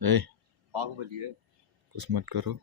ए बाहुबली है। कुछ मत करो।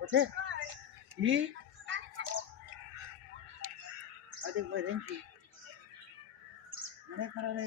बच्चे ये अरे बहन की मैंने करा रे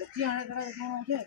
बच्ची आने करा कौन मुझे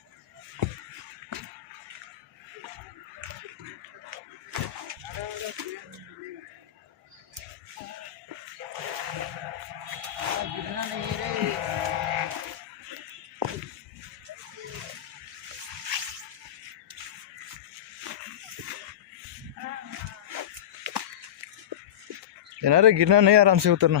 रे गिरना नहीं, आराम से उतरना।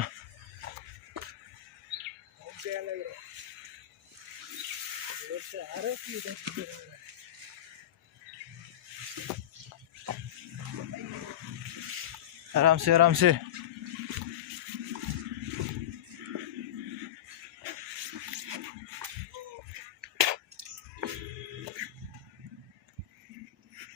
आराम से आराम से।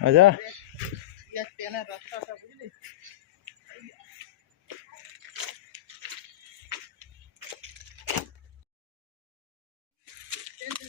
आजा। ये तेना रास्ता सा बुझली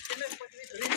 तेना पटरी धरी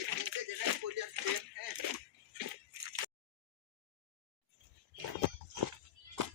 इनके जगह को जा ट्रेन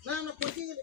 है ना पहुंची गई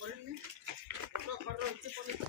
पर नहीं तो खड़ा होके पड़े तो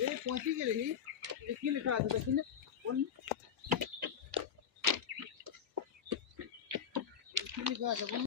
नहीं पहुंची गई लिखी लिखा था देखिए लिखा था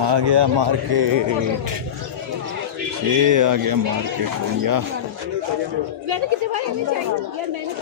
आ गया मार्केट, ये आ गया मार्केट भैया। मैंने कितने बार ये चाहिए यार मैंने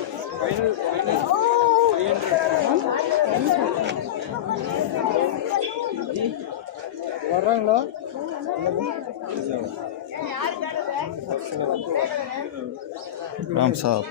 राम साहब